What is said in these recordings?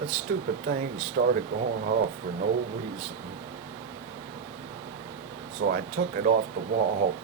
That stupid thing started going off for no reason. So I took it off the wall,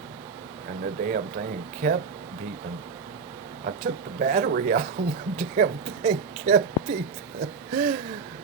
and the damn thing kept beeping. I took the battery out, and the damn thing kept beeping.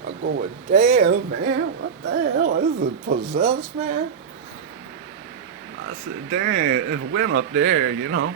I'm going, damn, man, what the hell? Is it possessed, man? I said, damn, it went up there, you know.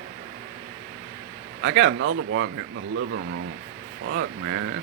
I got another one in the living room. Fuck, man.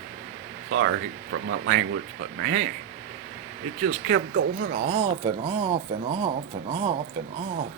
Sorry for my language, but man, it just kept going off and off and off and off and off.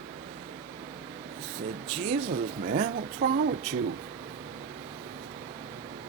I said, Jesus, man, what's wrong with you?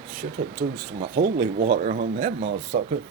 Should have threw some holy water on that motherfucker.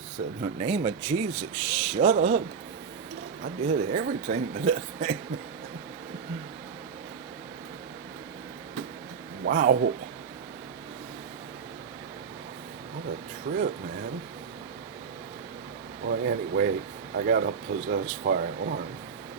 Said, in the name of Jesus, shut up. I did everything to that thing. Wow. What a trip, man. Well, anyway, I got a possessed fire alarm.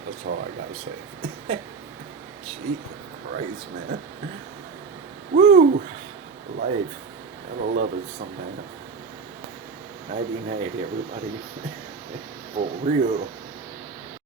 That's all I gotta say. Jesus Christ, man. Woo! Life. Gotta love it sometime. Nighty night, everybody. For real.